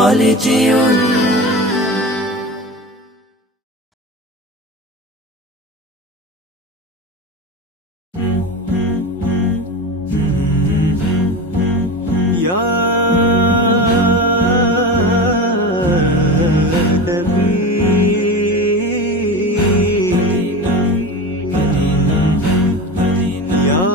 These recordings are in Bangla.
خالدون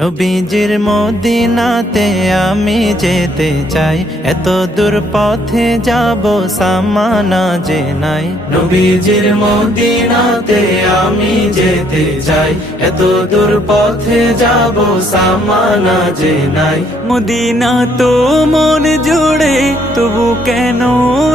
নবীজির মদিনাতে আমি যেতে চাই, এত দূর পথে যাব সামানা যে নাই। নবীজির মদিনাতে আমি যেতে চাই, এত দূর পথে যাব সামানা যে নাই। মদিনা তো মন জুড়ে, তবু কেন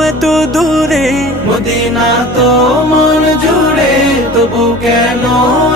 এত দূরে? মদিনা তো মন জুড়ে, তবু কেন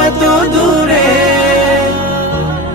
এত দূরে?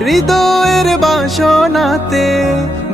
হৃদয়ের বাসনাতে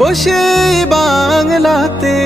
বসে বাংলাতে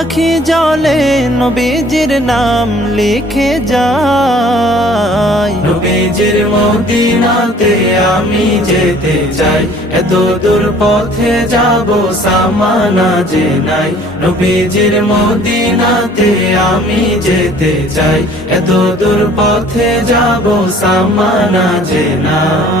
আখি জলে নবীজির নাম লিখে যাই। নবীজির মদিনাতে আমি যেতে চাই, এত দূর পথে যাব সামানা যে নাই। নবীজির মদিনাতে আমি যেতে চাই, এত দূর পথে যাব সামানা যে নাই।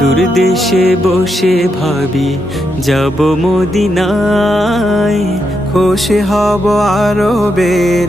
দূর দেশে বসে ভাবি যাব মদিনায়, খুশি হব আরবের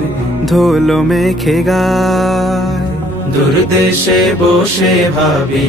ধুলো মেখে গায়। দূর দেশে বসে ভাবি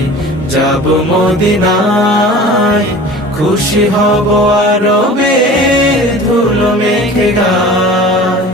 যাব মদিনায়, খুশি হব আরবের ধুলো মেখে গায়।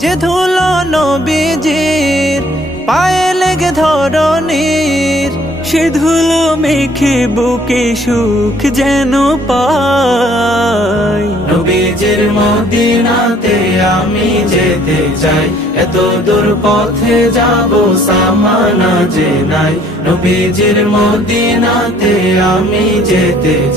যে ধুলো নবীজির পায়ে লেগে ধরণীর, সে ধুলো মেখে বুকে সুখ যেন পাই। নবীজির মদিনাতে আমি যেতে চাই, এত দূর পথে যাব সামানা যে নাই। নবীজির মদিনাতে আমি যেতে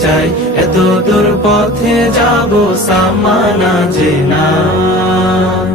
চাই, এত দূর পথে যাব সামানা যে নাই।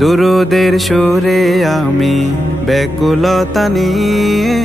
দুরুদের সুরে আমি ব্যাকুলতা নিয়ে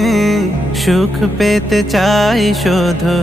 সুখ পেতে চাই শুধু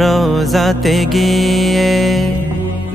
রোজাতে গিয়ে।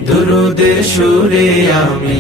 দুরুদের সুরে আমি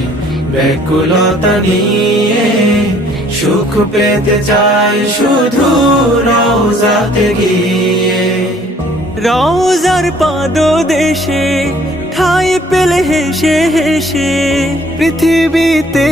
ব্যাকুলতা নিয়ে সুখ পেতে চাই শুধু রওজাতে গিয়ে। রওজার পাদদেশে ঠাই পেলে হেসে হেসে, পৃথিবীতে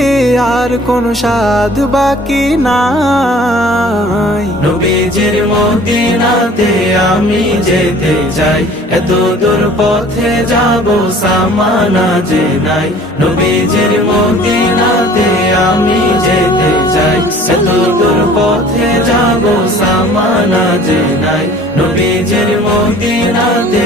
আর কোন সাধ বাকি নাই। নবীজির মদিনাতে আমি যেতে চাই, এত দূর পথে যাব সামানা যে নাই। নবীজির মদিনাতে আমি যেতে চাই, এত দূর পথে যাব সামানা যে নাই। নবীজির মদিনাতে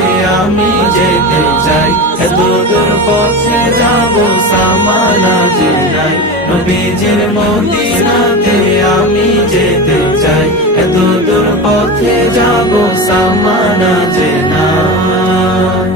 আমি যেতে চাই, এত দূর পথে যাব সামানা যে নাই। নবীজির মদিনাতে আমি যেতে চাই, এত দূর পথে যাব সামানা যে নাই।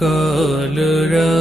কলরা